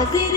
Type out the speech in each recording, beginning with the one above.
حاضر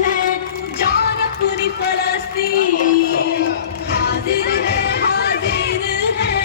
ہے جان اپنی فلسطین، حاضر ہے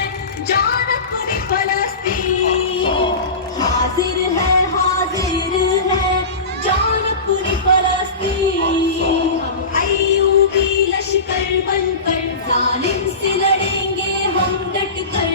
جان اپنی فلسطین، حاضر ہے جان اپنی فلسطین، ایوبی لشکر بن کر ظالم سے لڑیں گے ہم ڈٹ کر،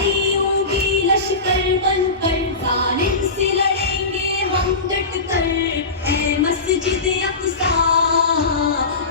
ایوبی لشکر بن کر ظالم سے لڑیں گے ہم ڈٹ کر، اے مسجد اقصی،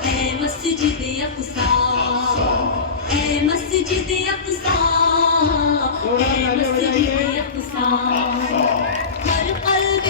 اے مسجد اقصی، اے مسجد اقصی، اے مسجد اقصی، ہر قلب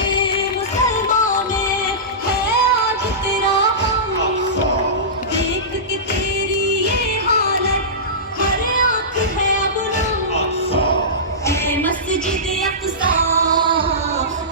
مسلمان میں ہے آج تیرا غم، دیکھ کے تیری یہ حالت ہر آنکھ ہے اب نم، اے مسجد اقصی،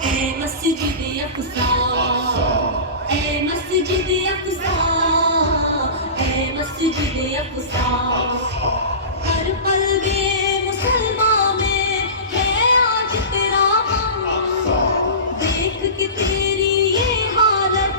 اے مسجد اقصی، اے مسجد اقصی، اے مسجد اقصی، ہر قلب مسلمان میں ہے آج تیرا غم، دیکھ کے تیری یہ حالت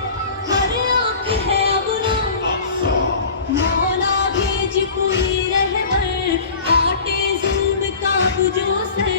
ہر آنکھ ہے اب نم، مولا بھیج کوئی رہبر کاٹے ظلم کا جو سر،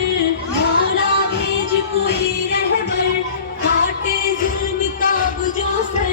مولا بھیج کوئی رہبر کاٹے ظلم کا جو سر،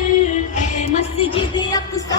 اے مسجد اقصی،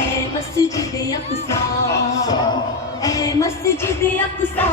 اے مسجد اقصی، اے مسجد اقصی،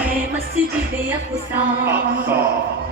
اے مسجد اقصی،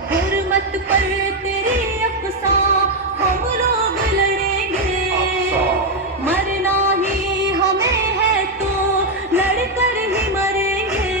حرمت پر تیری اقصی ہم لوگ لڑیں گے، مرنا ہی ہمیں ہے تو لڑ کر ہی مریں گے،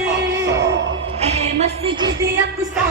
اے مسجد اقصی،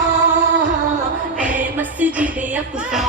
اے مسجد اقصی،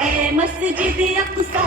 اے مسجد اقصی،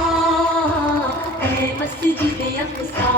اے مسجد اقصی،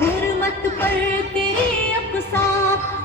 حرمت پر تیری اقصی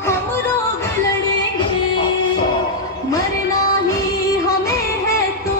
ہم لوگ لڑیں گے، مرنا ہی ہمیں ہے تو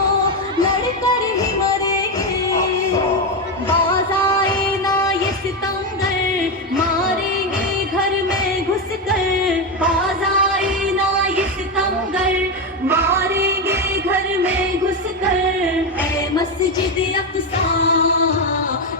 لڑ کر ہی مریں گے، باز آئے نا یہ ستمگر ماریں گے گھر میں گھس کر، باز آئے نا یہ ستمگر ماریں گے گھر میں گھس کر، اے مسجد اقصی،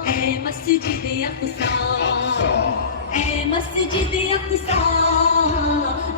اے مسجد اقصی، اے مسجد اقصی،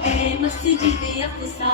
اے مسجد اقصی،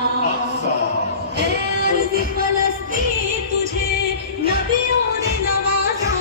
اے ارض فلسطین تجھے نبیوں نے نوازا،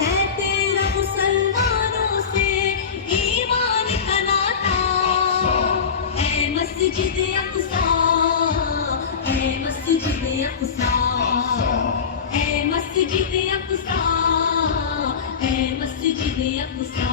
ہے تیرا مسلمانوں سے ایمان کا ناتا، اے مسجد اقصی، اے مسجد اقصی، اے مسجد اقصی، اے مسجد اقصی،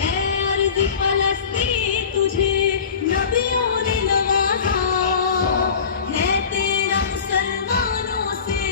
اے ارض فلسطین تجھے نبیوں نے نوازا، ہے تیرا مسلمانوں سے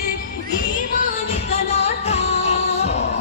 ایمان کا ناتا،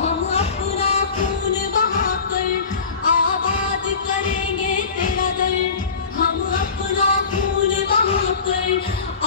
ہم اپنا خون بہا کر آباد کریں گے تیرا در، ہم اپنا خون بہا کر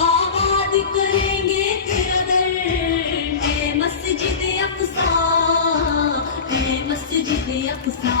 آباد کریں گے تیرا در، اے مسجد اقصی، اے مسجد اقصی،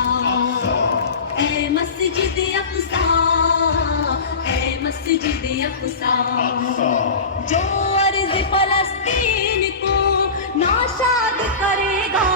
اے مسجد اقصی، اے مسجد اقصی، جو ارض فلسطین کو ناشاد کرے گا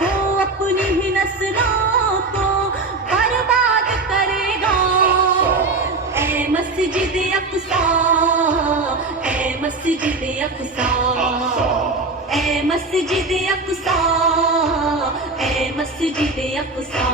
وہ اپنی ہی نسلوں کو برباد کرے گا، اے مسجد اقصی، اے مسجد اقصی، اے مسجد اقصی، اے مسجد اقصی،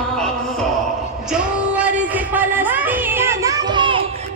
جو ارض فلسطین کو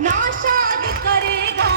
ناشاد کرے گا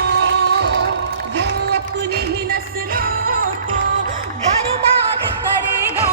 وہ اپنی ہی نسلوں کو برباد کرے گا،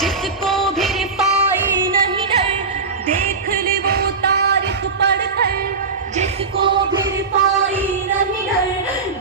جس کو بھی رفائی نہیں ڈر دیکھ لے وہ تاریخ پڑھ کر، جس کو بھی رفائی نہیں ڈر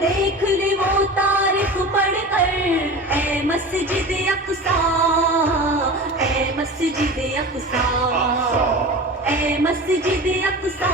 دیکھ لے وہ تاریخ پڑھ کر، اے مسجد اقصی، اے مسجد اقصی، اے مسجد اقصی،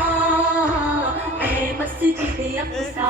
اے مسجد اقصی،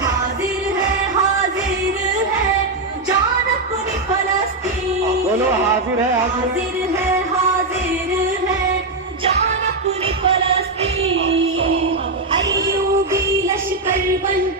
حاضر ہے جان اپنی فلسطین، بولو حاضر ہے حاضر ہے جان اپنی فلسطین،